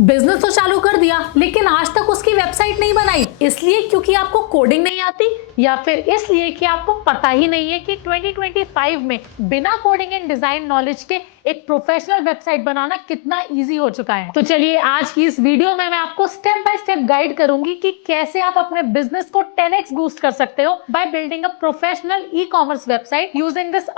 Business तो चालू कर दिया लेकिन आज तक उसकी वेबसाइट नहीं बनाई, इसलिए क्योंकि आपको कोडिंग नहीं आती या फिर इसलिए कि आपको पता ही नहीं है कि 2025 में बिना कोडिंग एंड डिजाइन नॉलेज के एक प्रोफेशनल वेबसाइट बनाना कितना इजी हो चुका है। तो चलिए आज की इस वीडियो में मैं आपको स्टेप बाय स्टेप गाइड करूंगी कि कैसे आप अपने बिजनेस को 10x बूस्ट कर सकते हो by building a professional e-commerce website using this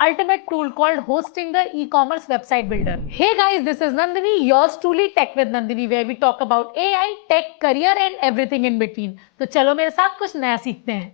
ultimate tool called Hostinger e-commerce website builder. Hey guys, this is Nandini, yours truly tech with Nandini, where we talk about AI, tech, career and everything in between। तो चलो मेरे साथ कुछ नया सीखते हैं।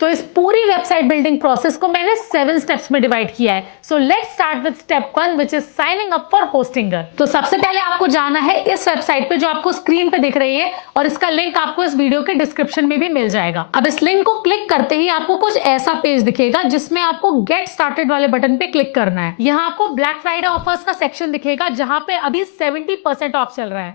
तो इस पूरी वेबसाइट बिल्डिंग प्रोसेस को मैंने 7 स्टेप्स में डिवाइड किया है। So let's start with step 1 which is signing up for Hostinger. तो सबसे पहले आपको जाना है इस वेबसाइट पे जो आपको स्क्रीन पे दिख रही है और इसका लिंक आपको इस वीडियो के डिस्क्रिप्शन में भी मिल जाएगा। अब इस लिंक को क्लिक करते ही आपको कुछ ऐसा पेज दिखेगा जिसमें आपको गेट स्टार्टेड वाले बटन पे क्लिक करना है। यहाँ आपको ब्लैक फ्राइडे ऑफर्स का सेक्शन दिखेगा जहां पे अभी 70% ऑफ चल रहा है।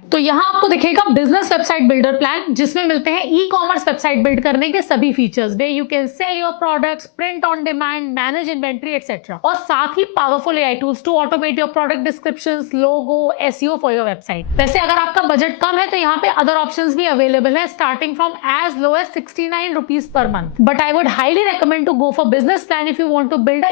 तो यहाँ आपको दिखेगा बिजनेस वेबसाइट बिल्डर प्लान, जिसमें मिलते हैं ई कॉमर्स वेबसाइट बिल्ड करने के सभी features, way you can sell your products, print on demand, manage inventory, etc. और साथ ही powerful AI tools to automate your product descriptions, logo, SEO for your website। वैसे अगर आपका बजट कम है तो यहाँ पे other options भी available है starting from as low as 69 rupees per month। But I would highly recommend to go for business plan if you want to build a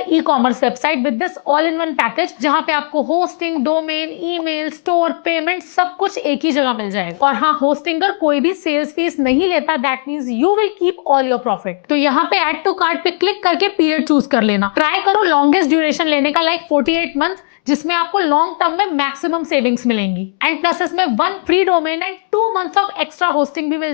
e-commerce website with this all-in-one package, जहाँ पे आपको hosting, domain, email, store, payment सब कुछ एक ही जगह मिल जाएगा। और हाँ, होस्टिंगर कोई भी सेल्स फीस नहीं लेता, that means you will keep all your profit। तो यहाँ पे ऐड टू कार्ट पे क्लिक करके पीरियड चूज कर लेना। ट्राई करो लॉन्गेस्ट ड्यूरेशन लेने का, लाइक 48 मंथ, जिसमें आपको लॉन्ग टर्म में मैक्सिमम सेविंग्स मिलेंगी। एंड प्लस इसमें 1 free domain and 2 months of extra hosting भी मिल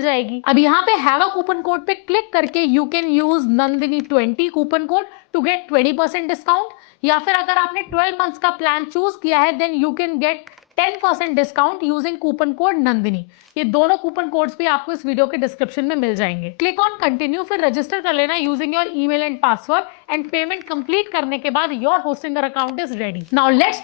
जाएगी। अब यहाँ पे हैव अ कूपन कोड पे क्लिक करके you can use Nandini 20 coupon code to get 20% discount, या फिर अगर आपने 12 मंथ्स का प्लान चूज किया है then you can get 10% discount using coupon code Nandini. ये दोनों कूपन कोड्स भी आपको इस वीडियो के डिस्क्रिप्शन में मिल जाएंगे। क्लिक ऑन कंटिन्यू, फिर रजिस्टर कर लेना using your email and password, and payment complete करने के बाद your Hostinger account is ready. Now let's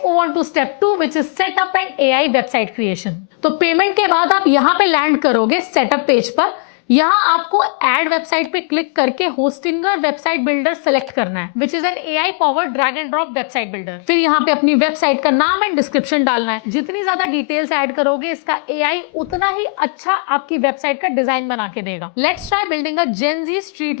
move on to step 2 which is setup and AI website creation. तो पेमेंट के बाद आप यहाँ पे लैंड करोगे सेटअप पेज पर। यहाँ आपको ऐड वेबसाइट पे क्लिक करके होस्टिंगर वेबसाइट बिल्डर सेलेक्ट करना है, which is an AI powered drag and drop website builder. फिर यहाँ पे अपनी वेबसाइट का नाम एंड डिस्क्रिप्शन डालना है। जितनी ज्यादा डिटेल्स ऐड करोगे इसका एआई उतना ही अच्छा आपकी वेबसाइट का डिजाइन बना के देगा। Let's try building a Gen Z street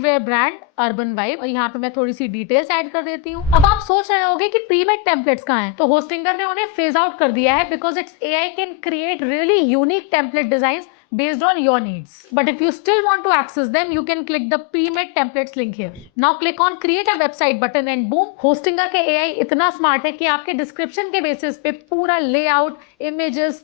wear brand urban vibe, और यहाँ पे मैं थोड़ी सी डिटेल्स ऐड कर देती हूँ। अब आप सोच रहे होगे कि प्रीमेड टेम्पलेट्स कहाँ हैं? तो होस्टिंगर ने उन्हें फेज आउट कर दिया है because it's AI can create really unique template designs based on your needs. But if you still want to access them, you can click the pre-made templates link here. Now click on create a website button and boom, Hostinger के AI इतना smart है कि आपके description के basis पे पूरा layout, images,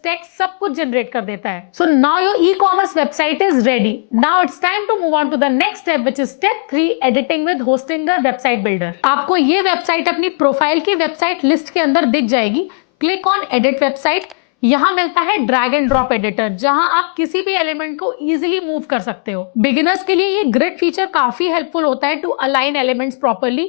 text सब कुछ जनरेट कर देता है। So now your e-commerce website is ready. Now it's time to move on to the next step which is step 3, editing with Hostinger website builder. आपको ये वेबसाइट अपनी प्रोफाइल की website list के अंदर दिख जाएगी। Click on edit website. यहां मिलता है ड्रैग एंड ड्रॉप एडिटर, जहां आप किसी भी एलिमेंट को इजीली मूव कर सकते हो। बिगिनर्स के लिए ये ग्रिड फीचर काफी हेल्पफुल होता है to align elements properly.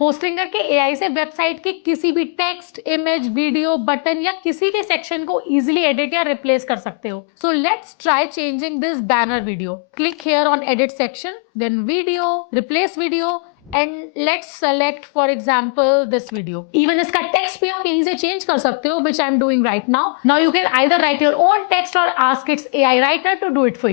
Hostinger के एआई से वेबसाइट के किसी भी टेक्स्ट, इमेज, वीडियो, बटन या किसी भी सेक्शन को इजीली एडिट या रिप्लेस कर सकते हो। So let's try changing this banner video. Click here on edit section, then video, replace video, and let's select for example this video। even इसका text भी आप यहीं से change कर सकते हो, which I'm doing right now। now you can either write your own text or ask its AI writer to do it for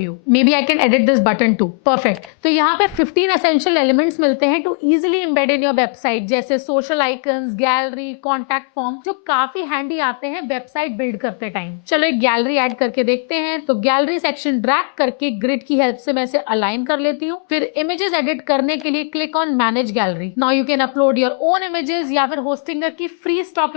you। maybe I can edit this button too। perfect। तो यहाँ पे 15 essential elements मिलते हैं to easily embed in your website, जैसे social icons, gallery, contact form, जो काफी handy आते हैं वेबसाइट बिल्ड करते टाइम। चलो एक गैलरी ऐड करके देखते हैं। तो गैलरी सेक्शन ड्रैग करके ग्रिड की हेल्प से मैं इसे अलाइन कर लेती हूँ। फिर इमेजेस एडिट करने के लिए click on manage gallery. Now you can upload your own images या फिर होस्टिंगर की फ्री स्टॉक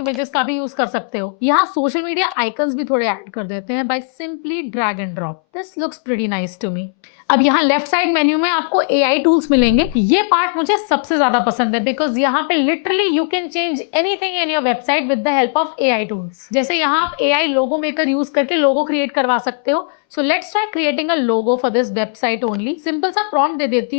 इमेजेस का भी यूज कर सकते हो। यहाँ सोशल मीडिया आइकन्स भी थोड़े ऐड कर देते हैं by simply drag and drop. This looks pretty nice to me. अब यहाँ लेफ्ट साइड मेन्यू में आपको एआई टूल्स मिलेंगे। ये पार्ट मुझे सबसे ज्यादा पसंद है बिकॉज यहाँ पे literally you can change anything in your website with the help of AI tools. जैसे यहाँ आप एआई लोगो मेकर यूज करके लोगो क्रिएट करवा सकते हो। So let's try creating a logo for this website only। Simple सा प्रॉम्प्ट दे देती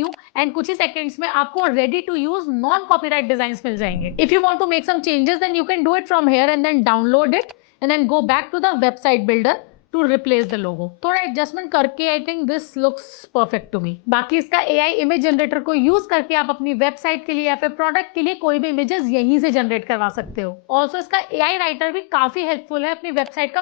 हूँ एंड कुछ ही सेकंड्स में आपको ready to use non copyright designs मिल जाएंगे। If you want to make some changes then you can do it from here and then download it and then go back to the website builder. To replace the logo. थोड़ा adjustment करके I think this looks perfect to me. बाकी इसका AI image generator को use करके आप अपनी website के लिए या फिर प्रोडक्ट के लिए कोई भी इमेजेस यहीं से जनरेट करवा सकते हो। ऑल्सो इसका एआई राइटर भी काफी हेल्पफुल है अपनी वेबसाइट का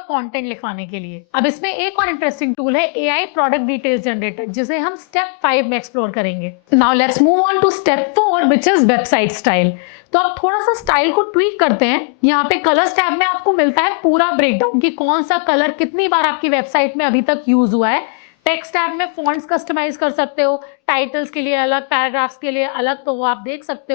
कंटेंट लिखवाने के लिए। अब इसमें एक और इंटरेस्टिंग टूल है एआई प्रोडक्ट डिटेल्स जनरेटर, जिसे हम स्टेप 5 में एक्सप्लोर करेंगे। Now let's move on to step 4 which is website style. तो आप थोड़ा सा स्टाइल को ट्वीक करते हैं। यहाँ पे कलर्स टैब में आपको मिलता है पूरा ब्रेकडाउन कि कौन सा कलर कितनी बार आपकी वेबसाइट में अभी तक यूज हुआ है। टेक्स्ट टैब में फॉन्ट्स कस्टमाइज कर सकते हो, टाइटल्स के लिए अलग, पैराग्राफ्स के लिए अलग, तो वो आप देख सकते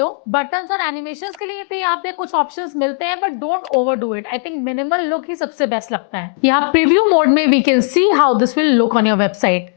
हो। बटन्स और एनिमेशंस के लिए भी यहाँ पे कुछ ऑप्शंस मिलते हैं, but don't overdo it. I think minimal look ही सबसे बेस्ट लगता है। यहाँ प्रीव्यू मोड में we can see how this will look on your website.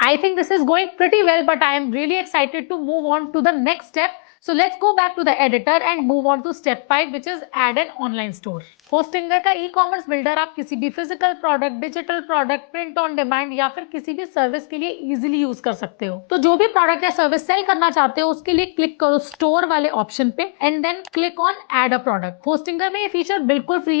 I think this is going pretty well, but I am really excited to move on to the next step. So let's go back to the editor and move on to step 5, which is add an online store. Hostinger का e commerce builder आप किसी भी physical product, digital product, print on demand या फिर किसी भी service के लिए इजीली यूज कर सकते हो। तो जो भी प्रोडक्ट या सर्विस सेल करना चाहते हो उसके लिए क्लिक करो स्टोर वाले ऑप्शन पे and then click on add a product. Hostinger में ये फीचर बिल्कुल फ्री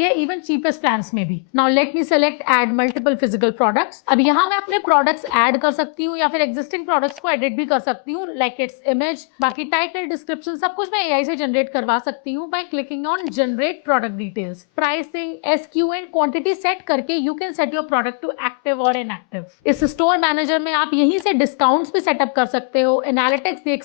है, इवन चीपेस्ट प्लान्स में भी। Now let me select add multiple physical products. अब यहाँ मैं अपने प्रोडक्ट्स ऐड कर सकती हूँ या फिर एग्जिस्टिंग प्रोडक्ट्स को एडिट भी कर सकती हूँ, लाइक इट्स इमेज। बाकी टाइटल, डिस्क्रिप्शन सब कुछ मैं एआई से जनरेट करवा सकती हूँ by clicking on generate product details. Pricing, SKU and quantity set करके you can set your product to active और इनएक्टिव। इस स्टोर मैनेजर में आप यहीं से डिस्काउंट्स भी सेटअप कर सकते हो, एनालिटिक्स देख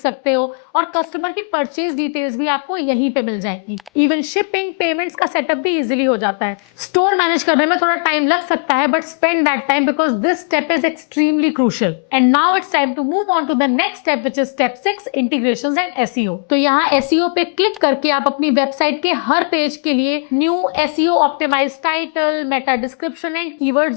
सकते हो और कस्टमर की परचेज डिटेल्स भी आपको यहीं पे मिल जाएगी। इवन शिपिंग, पेमेंट्स का सेटअप भी इजीली हो जाता है। स्टोर मैनेज करने में थोड़ा टाइम लग सकता है, but spend that time because this step is extremely crucial. And now it's time to move on to the next step which is step 6, integrations and SEO. तो यहाँ एसईओ पे click करके आप अपनी वेबसाइट के हर पेज के लिए new SEO optimised title, meta description and keywords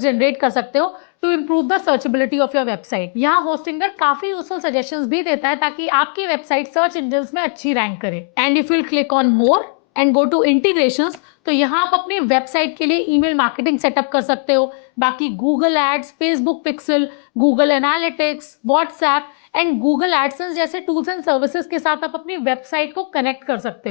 generate कर सकते हो to improve the searchability of your website. यहाँ होस्टिंगर काफी यूजफुल सजेशंस भी देता है ताकि आपकी वेबसाइट सर्च इंजन में अच्छी रैंक करे। And if you click on more and go to integrations, तो यहाँ आप अपनी वेबसाइट के लिए ईमेल मार्केटिंग सेटअप कर सकते हो। बाकी Google ads, Facebook pixel, Google analytics, WhatsApp and Google AdSense जैसे टूल्स एंड सर्विसेज के साथ आप अपनी वेबसाइट को कनेक्ट कर सकते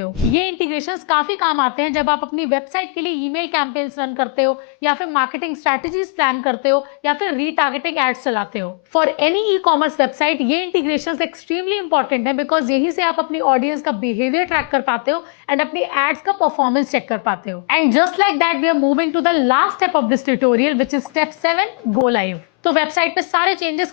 हो। ये इंटीग्रेशंस काफी काम आते हैं जब आप अपनी वेबसाइट के लिए ईमेल कैंपेन्स रन करते हो या फिर मार्केटिंग स्ट्रैटेजीज प्लान करते हो या फिर रीटारगेटिंग एड्स चलाते हो। For any E commerce website ये इंटीग्रेशंस एक्सट्रीमली इंपॉर्टेंट है बिकॉज यहीं से आप अपनी ऑडियंस का बिहेवियर ट्रैक कर पाते हो एंड अपनी एड्स का परफॉर्मेंस चेक कर पाते हो। And just like that we are moving to the last step of this tutorial which is step 7, go live. तो वेबसाइट पे सारे चेंजेस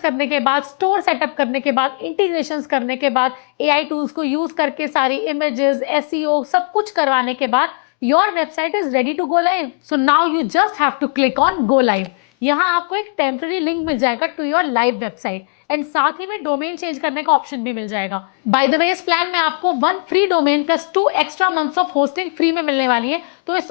करने के बाद, स्टोर सेटअप करने के बाद, इंटीग्रेशंस करने के बाद, एआई टूल्स को यूज करके सारी इमेजेस, एसईओ सब कुछ करवाने के बाद your website is ready to go live. So now you just have to click on go live. यहाँ आपको एक टेम्पररी लिंक मिल जाएगा to your live website and साथ ही में डोमेन चेंज करने का ऑप्शन भी मिल जाएगा। बाय द वे इस प्लान में आपको 1 free domain plus 2 extra months of hosting free में मिलने वाली है। तो इस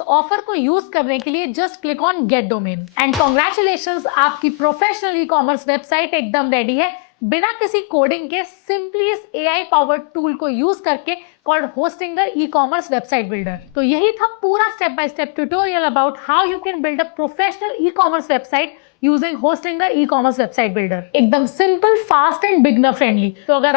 ऑफर को यूज करने के लिए just click on get domain and congratulations, आपकी प्रोफेशनल ई कॉमर्स वेबसाइट एकदम रेडी है बिना किसी कोडिंग के, सिंपली इस एआई पावर्ड टूल को यूज करके called Hostinger e commerce website builder. तो यही था पूरा step by step tutorial about how you can build a professional e commerce website using Hostinger e commerce website builder. एकदम simple, fast and beginner friendly. तो अगर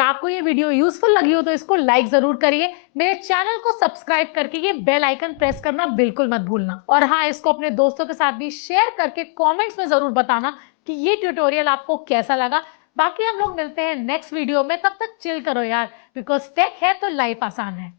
आपको ये video useful लगी हो तो इसको लाइक जरूर करिए, मेरे चैनल को सब्सक्राइब करके ये बेल आइकन प्रेस करना बिल्कुल मत भूलना, और हाँ, इसको अपने दोस्तों के साथ भी शेयर करके कमेंट्स में जरूर बताना कि ये ट्यूटोरियल आपको कैसा लगा। बाकी हम लोग मिलते हैं नेक्स्ट वीडियो में, तब तक चिल करो यार, बिकॉज टेक है तो लाइफ आसान है।